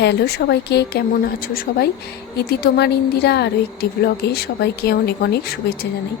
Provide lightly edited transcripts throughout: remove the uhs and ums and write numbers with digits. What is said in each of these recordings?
Hello সবাইকে, কেমন আছো সবাই? ইতি তোমার ইন্দিরা আরও একটি ব্লগে সবাইকে অনেক অনেক শুভেচ্ছা জানাই।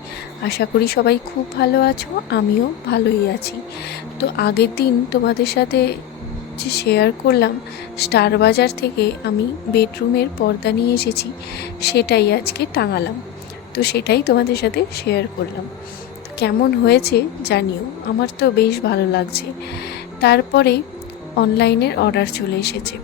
আশা করি সবাই খুব ভালো আছো, আমিও ভালোই আছি। তো আগের দিন তোমাদের সাথে যে শেয়ার করলাম, স্টার বাজার থেকে আমি বেডরুমের পর্দা নিয়ে এসেছি, সেটাই আজকে টাঙালাম। তো সেটাই তোমাদের সাথে শেয়ার করলাম। কেমন হয়েছে জানিও, আমার তো বেশ ভালো লাগছে। তারপরে অনলাইনের অর্ডার চলে এসেছে,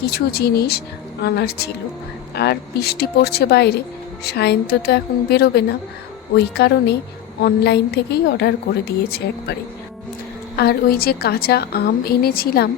কিছু জিনিস আনার ছিল। আর বৃষ্টি পড়ছে বাইরে, সায়ন্ত তো এখন বেরোবে না, ওই কারণে অনলাইন থেকেই অর্ডার করে দিয়েছে একবারে। আর ওই যে কাঁচা আম এনেছিলাম,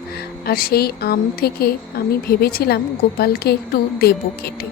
আর সেই আম থেকে আমি ভেবেছিলাম গোপালকে একটু দেবো কেটে,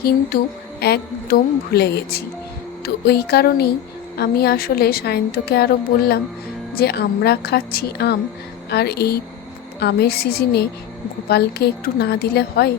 কিন্তু একদম ভুলে গেছি। তো ওই কারণেই আমি আসলে সায়ন্তকে আরও বললাম যে আমরা খাচ্ছি আম, আর এই আমের সিজনে গোপালকে একটু না দিলে হয়?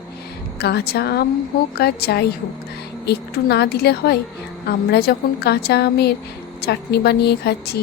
কাঁচা আম হোক আর যাই হোক, একটু না দিলে হয়? আমরা যখন কাঁচা আমের চাটনি বানিয়ে খাচ্ছি,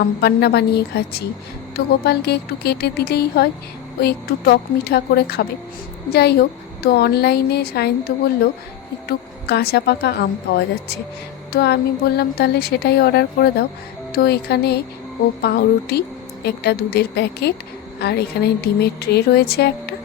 আম পান্না বানিয়ে খাচ্ছি, তো গোপালকে একটু কেটে দিলেই হয়, ওই একটু টক মিঠা করে খাবে। যাই হোক, তো অনলাইনে সায়ন্ত বলল একটু কাঁচা পাকা আম পাওয়া যাচ্ছে। তো আমি বললাম তাহলে সেটাই অর্ডার করে দাও। তো এখানে ও পাউরুটি, একটা দুধের প্যাকেট, আর এখানে ডিমের ট্রে রয়েছে একটা,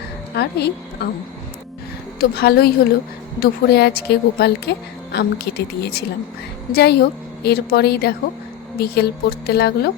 আর এই আম। তো ভালোই হলো, দুপুরে আজকে গোপালকে আম কেটে দিয়েছিলাম। যাই হোক, এরপরেই দেখো বিকেল পড়তে লাগলো।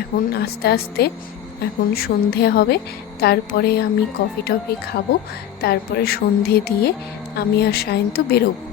এখন আস্তে আস্তে এখন সন্ধে হবে, তারপরে আমি কফি টফি খাবো, তারপরে সন্ধে দিয়ে আমি আর সায়ন্ত বেরোবো।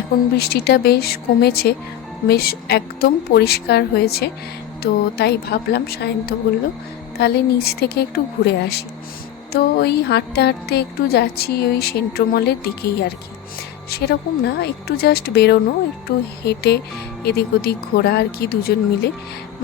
এখন বৃষ্টিটা বেশ কমেছে, বেশ একদম পরিষ্কার হয়েছে। তো তাই ভাবলাম, সায়ন্ত বলল তাহলে নিচ থেকে একটু ঘুরে আসি। তো ওই হাঁটতে হাঁটতে একটু যাচ্ছি ওই সেন্ট্রো মলের দিকেই আর কি, সেরকম না, একটু জাস্ট বেরোনো, একটু হেঁটে এদিক ওদিক ঘোরা আর কি, দুজন মিলে।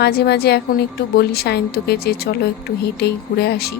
মাঝে মাঝে এখন একটু বলি সায়ন্তকে যে চলো একটু হেঁটেই ঘুরে আসি।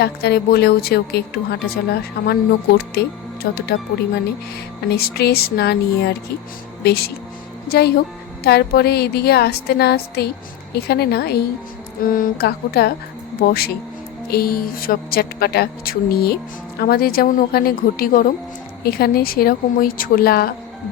ডাক্তারে বলেওছে ওকে একটু হাঁটাচলা সামান্য করতে, যতটা পরিমাণে মানে স্ট্রেস না নিয়ে আর কি, বেশি। যাই হোক, তারপরে এদিকে আসতে না আসতেই এখানে না এই কাকুটা বসে এই সব চটপাটা কিছু নিয়ে। আমাদের যেমন ওখানে ঘটি গরম, এখানে সেরকম ওই ছোলা,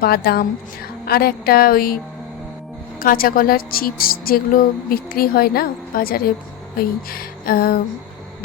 বাদাম, আর একটা ওই কাঁচা কলার চিপস যেগুলো বিক্রি হয় না বাজারে, ওই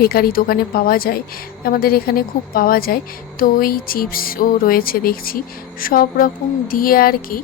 বেকারি দোকানে পাওয়া যায়, আমাদের এখানে খুব পাওয়া যায়। তো ওই চিপসও রয়েছে দেখছি, সব রকম দিয়ে আর কি।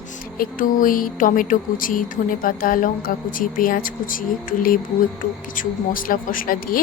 একটু ওই টমেটো কুচি, ধনে পাতা, লঙ্কা কুচি, পেঁয়াজ কুচি, একটু লেবু, একটু কিছু মশলা ফসলা দিয়ে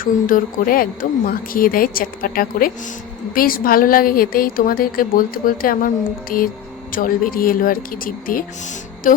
সুন্দর করে একদম মাখিয়ে দেয় চটপাটা করে, বেশ ভালো লাগে খেতে। এই তোমাদেরকে বলতে বলতে আমার মুখ দিয়ে জল বেরিয়ে এলো আর কি, জিভ দিয়ে। তো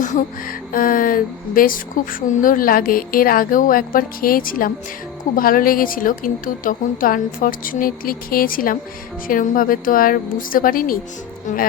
বেশ খুব সুন্দর লাগে। এর আগেও একবার খেয়েছিলাম, খুব ভালো লেগেছিল, কিন্তু তখন তো আনফর্চুনেটলি খেয়েছিলাম, সেরমভাবে তো আর বুঝতে পারিনি,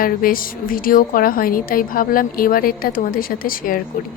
আর বেশ ভিডিও করা হয়নি, তাই ভাবলাম এবারেরটা তোমাদের সাথে শেয়ার করি।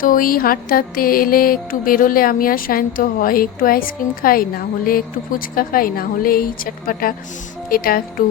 তো ওই হাঁটতে হাঁটতে এলে একটু বেরোলে আমি আর সায়ন্ত হয় একটু আইসক্রিম খাই, না হলে একটু ফুচকা খাই, না হলে এই চটপাটা এটা একটু,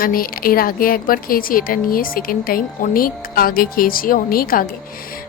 মানে এর আগে একবার খেয়েছি, এটা নিয়ে সেকেন্ড টাইম, অনেক আগে খেয়েছি, অনেক আগে।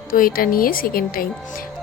তো এটা নিয়ে সেকেন্ড টাইম।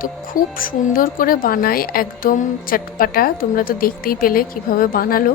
তো খুব সুন্দর করে বানায়, একদম চটপাটা, তোমরা তো দেখতেই পেলে কিভাবে বানালো।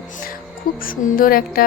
খুব সুন্দর একটা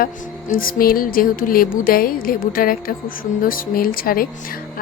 স্মেল, যেহেতু লেবু দেয়, লেবুটার একটা খুব সুন্দর স্মেল ছাড়ে,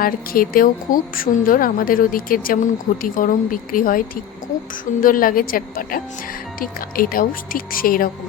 আর খেতেও খুব সুন্দর। আমাদের ওদিকের যেমন ঘটি গরম বিক্রি হয়, ঠিক খুব সুন্দর লাগে চটপাটা, ঠিক এটাও ঠিক সেই রকম।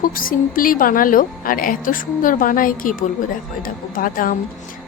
খুব সিম্পলি বানালো, আর এত সুন্দর বানায় কি বলবো। দেখো দেখো বাদাম,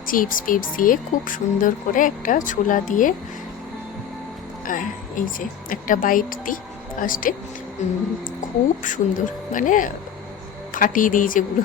চিপস পিপস দিয়ে খুব সুন্দর করে একটা ছোলা দিয়ে, এই যে একটা বাইট দিই ফার্স্টে, খুব সুন্দর, মানে ফাটিয়ে দিয়েছে পুরো,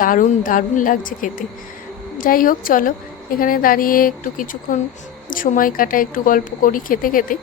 দারুণ দারুণ লাগছে খেতে। যাই হোক, চলো এখানে দাঁড়িয়ে একটু কিছুক্ষণ সময় কাটা, একটু গল্প করি খেতে খেতে।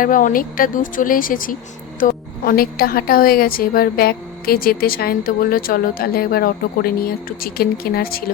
এবার অনেকটা দূর চলে এসেছি, তো অনেকটা হাঁটা হয়ে গেছে। এবার ব্যাগকে যেতে সায়ন্ত বললো চলো তাহলে এবার অটো করে নিয়ে, একটু চিকেন কেনার ছিল।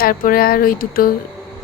তারপরে আর ওই দুটো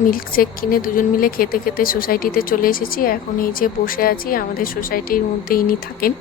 মিল্কশেক কিনে দুজন মিলে খেতে খেতে সোসাইটিতে চলে এসেছি। এখন এই যে বসে আছি, আমাদের সোসাইটির মধ্যে ইনি থাকেন,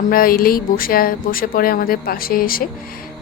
আমরা এলেই বসে পড়ে আমাদের পাশে এসে।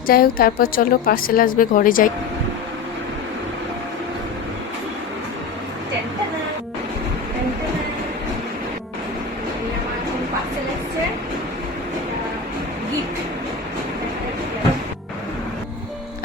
যাই হোক, তারপর চলো পার্সেল আসবে, ঘরে যাই।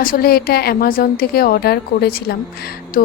আসলে এটা অ্যামাজন থেকে অর্ডার করেছিলাম। তো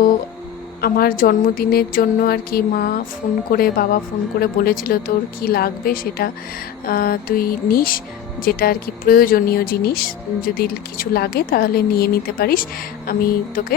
আমার জন্মদিনের জন্য আর কি মা ফোন করে, বাবা ফোন করে বলেছিল তোর কি লাগবে সেটা তুই নিস, যেটা আর কি প্রয়োজনীয় জিনিস, যদি কিছু লাগে তাহলে নিয়ে নিতে পারিস, আমি তোকে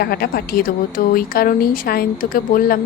টাকাটা পাঠিয়ে দেবো। তো ওই কারণেই সায়ন্তকে বললাম।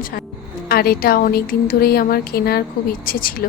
আর এটা অনেক দিন ধরেই আমার কেনার খুব ইচ্ছে ছিল,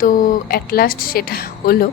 তো অ্যাট লাস্ট সেটা হলো।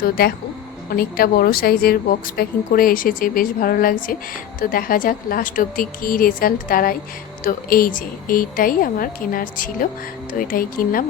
তো দেখো, অনেকটা বড় সাইজের বক্স প্যাকিং করে এসেছে, বেশ ভালো লাগছে। তো দেখা যাক লাস্ট অবধি কী রেজাল্ট দাঁড়ায়। তো এই যে এইটাই আমার কেনার ছিল, তো এটাই কিনলাম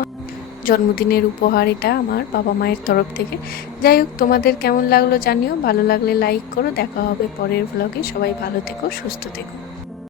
জন্মদিনের উপহার, এটা আমার বাবা মায়ের তরফ থেকে। যাই হোক, তোমাদের কেমন লাগলো জানিও, ভালো লাগলে লাইক করো। দেখা হবে পরের ভ্লগে। সবাই ভালো থেকো, সুস্থ থেকো।